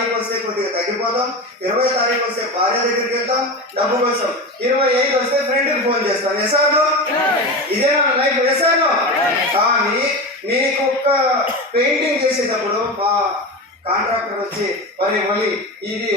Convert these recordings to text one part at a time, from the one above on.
తారీఖు వస్తే కొద్దిగా తగ్గిపోతాం, 20 తారీఖు వస్తే భార్య దగ్గరికి వెళ్తాం డబ్బు కోసం, 25 వస్తే ఫ్రెండ్కి ఫోన్ చేస్తాం. ఎసాను ఇదే నా లైఫ్. ఎసాను కానీ నీకు ఒక్క పెయింటింగ్ చేసేటప్పుడు మా కాంట్రాక్టర్ వచ్చి మళ్ళీ ఇది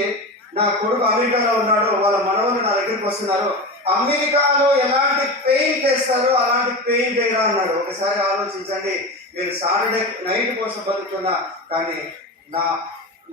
నా కొడుకు అమెరికాలో ఉన్నాడు, వాళ్ళ మనవలు నా దగ్గరికి వస్తున్నారు, అమెరికాలో ఎలాంటి పెయింట్ వేస్తారో అలాంటి పెయింట్ వేయరా అన్నాడు. ఒకసారి ఆలోచించండి. నేను సాటర్డే నైట్ కోసం బతుకుతున్నా, కానీ నా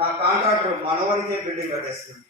నా కాంట్రాక్టర్ మనవనికే బిల్డింగ్ కట్టేస్తుంది.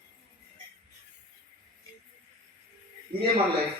ఇదే మన లైఫ్,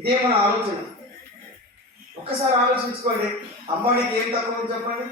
ఇదే మన ఆలోచన. ఒక్కసారి ఆలోచించుకోండి. అంబానీకి ఏం తక్కువ చెప్పండి.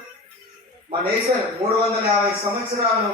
మా నేచర్ 350 సంవత్సరాలు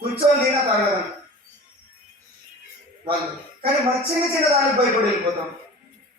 కూర్చొని తినా తరగదండి వాళ్ళు. కానీ మన చిన్న చిన్న దానికి భయపడి వెళ్ళిపోతాం.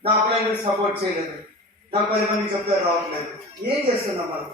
నా పిల్లల్ని సపోర్ట్ చేయలేదు, నాకు 10 మంది చెప్తే రావట్లేదు. ఏం చేస్తున్నాం మనం?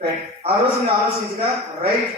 రైట్. ఆ రోజు నేను ఆలోచించిన రైట్,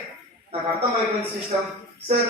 నాకు అర్థమైపోయింది సిస్టమ్. సార్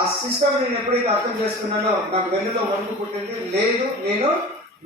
ఆ సిస్టమ్ నేను ఎప్పుడైతే అర్థం చేసుకున్నానో నాకు వెన్నులో వణుకు పుట్టింది. లేదు, నేను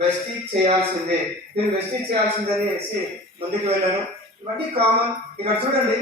వెస్టీజ్ చేయాల్సిందే, నేను వెస్టీజ్ చేయాల్సిందనేసి ముందుకు వెళ్ళాను. ఇవన్నీ కామన్. ఇక్కడ చూడండి,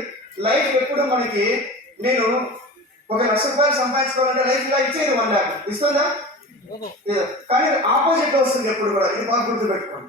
లైఫ్ ఎప్పుడు మనకి, నేను 1 లక్ష రూపాయలు సంపాదించుకోవాలంటే లైఫ్ ఇలా ఇచ్చేది 1 lakh ఇస్తుందా? కానీ ఆపోజిట్ వస్తుంది ఎప్పుడు కూడా. ఇది బాగా గుర్తుపెట్టుకోండి.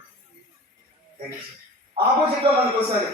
ఆపోజిట్ లో మనకు వస్తుంది.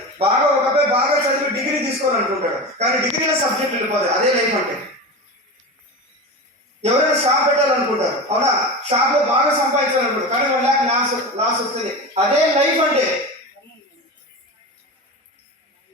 ఒక అబ్బాయి బాగా చదివి డిగ్రీ తీసుకోవాలనుకుంటాడు, కానీ డిగ్రీలో సబ్జెక్ట్ వెళ్ళిపోతుంది. అదే లైఫ్ అంటే. ఎవరైనా షాప్ పెట్టాలనుకుంటారు, అవునా, షాప్ లో బాగా సంపాదించాలనుకుంటారు, కానీ 1 lakh లాస్ వస్తుంది. అదే లైఫ్ అంటే.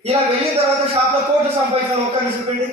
ఇలా వెళ్ళిన తర్వాత షాప్ లో 1 కోటి సంపాదించాలి, ఒక్కరిని చూపండి,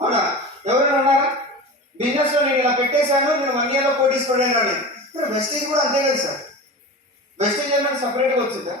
అవునా? ఎవరైనా ఉన్నారా? బిజినెస్ లో నేను ఇలా పెట్టేశాను, నేను 1 year లో 1 కోటి తీసుకోవడానికి రాని. వెస్టేజ్ కూడా అంతే కదా సార్. వెస్టేజ్ ఏమైనా సపరేట్గా వచ్చిందా?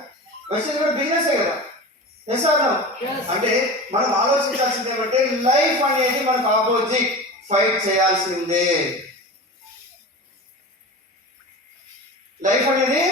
వెస్టేజ్ కూడా బిజినెస్ కదా. Yes or no? అంటే మనం ఆలోచించాల్సింది ఏమంటే, లైఫ్ అనేది మనకు ఆపోజిట్, ఫైట్ చేయాల్సిందే. లైఫ్ అనేది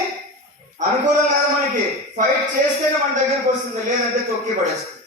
అనుకూలం కాదు మనకి, ఫైట్ చేస్తేనే మన దగ్గరకు వస్తుంది, లేదంటే తొక్కి పడేస్తుంది.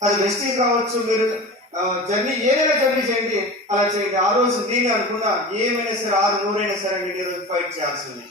అది వెస్టేజ్ కావచ్చు, మీరు జర్నీ ఏదైనా జర్నీ చేయండి, అలా చేయండి. ఆ రోజు నేను అనుకున్నా ఏమైనా సరే 600 అయినా సరే నేను ఈరోజు ఫైట్ చేయాల్సింది.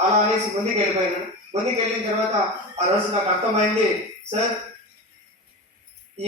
అలా అనేసి ముందుకు వెళ్ళిపోయాను. ముందుకు వెళ్ళిన తర్వాత ఆ రోజు నాకు అర్థమైంది, సార్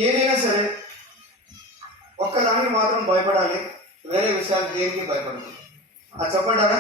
ఏదైనా సరే ఒక్కదానికి మాత్రం భయపడాలి, వేరే విషయాలు దేనికి భయపడదు. అది చెప్పంటారా?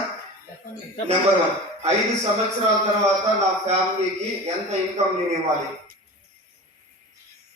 నెంబర్ 1, 5 సంవత్సరాల తర్వాత నా ఫ్యామిలీకి ఎంత ఇన్కమ్ నేను ఇవ్వాలి?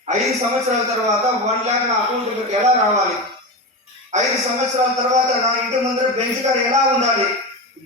5 సంవత్సరాల తర్వాత 1 lakh నా అకౌంట్కి ఎలా రావాలి? 5 సంవత్సరాల తర్వాత నా ఇంటి ముందర బెంచ్ కార్ ఎలా ఉండాలి?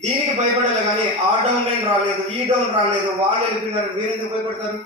దీనికి భయపడాలి. కానీ ఆ డౌన్ లైన్ రాలేదు, ఈ డౌన్ రాలేదు, వాళ్ళు వెళ్ళిపోయినారు, మీరు ఎందుకు భయపడతారు?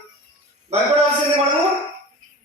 భయపడాల్సింది మనము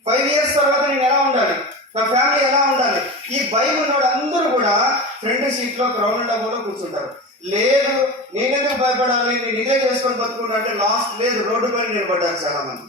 5 years తర్వాత నేను ఎలా ఉండాలి, నా ఫ్యామిలీ ఎలా ఉండాలి? ఈ భయం ఉన్నవాడు అందరూ కూడా ఫ్రంట్ సీట్ లో గ్రౌండ్ డబ్బులో కూర్చుంటారు. లేదు, నేనెందుకు భయపడాలి, నేను ఇదే చేసుకొని బతుకుంటా అంటే లాస్ట్ లేదు, రోడ్డు పైన నిలబడ్డారు చాలా మంది.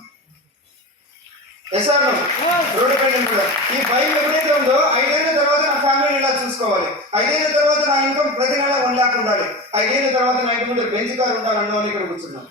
ఎస్ఆర్ రోడ్డు పైన కూడా ఈ భయం ఎప్పుడైతే ఉందో, 5 ఏళ్ల తర్వాత నా ఫ్యామిలీని ఇలా చూసుకోవాలి, 5 ఏళ్ల తర్వాత నా ఇన్కమ్ ప్రతి నెల 1 lakh ఉండాలి, 5 ఏళ్ల తర్వాత నా ఇంటి ముందు బెంచ్ కార్ ఉండాలి అన్న వాళ్ళు ఇక్కడ కూర్చున్నాం.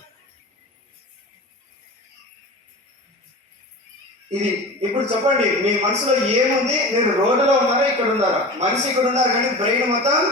ఇది ఇప్పుడు చెప్పండి, మీ మనసులో ఏముంది? మీరు రోడ్డులో ఉన్నారా, ఇక్కడ ఉన్నారా? మనిషి ఇక్కడ ఉన్నారు, కానీ బ్రెయిన్ మొత్తం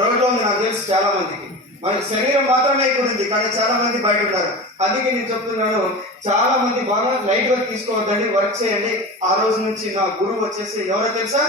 రోడ్లో ఉంది. నాకు తెలుసు చాలా మందికి. మన శరీరం మాత్రమే ఇక్కడ ఉంది, కానీ చాలా మంది బయట ఉన్నారు. అందుకే నేను చెప్తున్నాను, చాలా మంది బాగా లైట్ గా తీసుకోవద్దండి, వర్క్ చేయండి. ఆ రోజు నుంచి నా గురువు వచ్చేసి ఎవరో తెలుసా?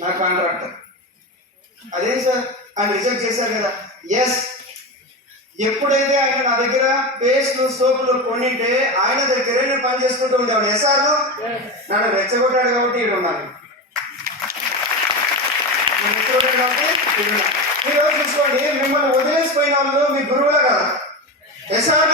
నా కాంట్రాక్టర్. అదే సార్, ఆయన రిజెక్ట్ చేశారు కదా. ఎస్, ఎప్పుడైతే ఆయన నా దగ్గర పేస్ట్లు సోపులు కొనింటే ఆయన దగ్గరే నేను పని చేసుకుంటూ ఉండేవాడు. ఎస్ఆర్ నన్ను రెచ్చగొట్టాడు కాబట్టి ఇక్కడ ఉన్నాను. ఈ రోజు చూసుకోండి, మిమ్మల్ని వదిలేసిపోయిన వాళ్ళు మీ గురువులే కదా. ఎస్ఆర్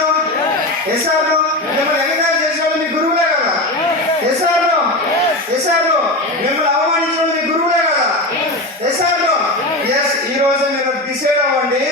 మిమ్మల్ని ఎగతాళి చేసిన వాళ్ళు మీ గురువులే కదా. ఎస్ఆర్ మిమ్మల్ని అవమానించిన వాళ్ళు మీ గురువులే కదా. ఎస్ఆర్ ఎస్, ఈ రోజు మీరు డిసైడ్ అవ్వండి.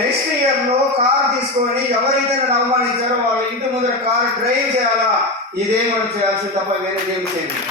నెక్స్ట్ ఇయర్ లో కార్ తీసుకొని ఎవరైతే నన్ను అవమానించారో వాళ్ళ ఇంటి ముందర కార్ డ్రైవ్ చేయాలా? ఇదే మనం చేయాల్సింది తప్ప వేరే ఏం చేయండి.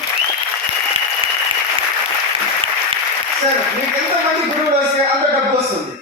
సరే, మీకు ఎంతమంది గురువులు వస్తే అంత డబ్బు వస్తుంది.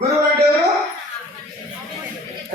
గురువులు అంటే ఎవరు?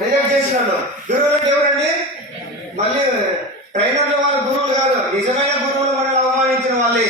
రిజెక్ట్ చేసిన వాళ్ళు. గురువులు అంటే ఎవరండి? మళ్ళీ ట్రైనర్లు వాళ్ళు గురువులు కాదు, నిజమైన గురువులు మనల్ని అవమానించిన వాళ్ళే.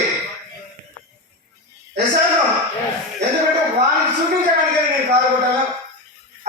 ఎందుకంటే వాళ్ళని చూపించడానికి నేను కారు కొట్టాను,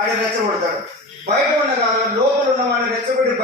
ఆయన రెచ్చగొడతాడు. బయట ఉన్న కాదు, లోపల ఉన్న వాళ్ళని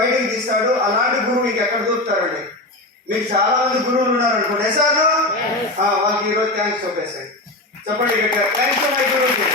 బయటకు తీస్తాడు. అలాంటి గురువు మీకు ఎక్కడ దొరుకుతారండి? మీకు చాలా మంది గురువులు ఉన్నారు అనుకోండి. సార్ వాళ్ళకి ఈరోజు థ్యాంక్స్ చెప్పేసాయి. చెప్పండి థ్యాంక్స్ మై గురువుకి.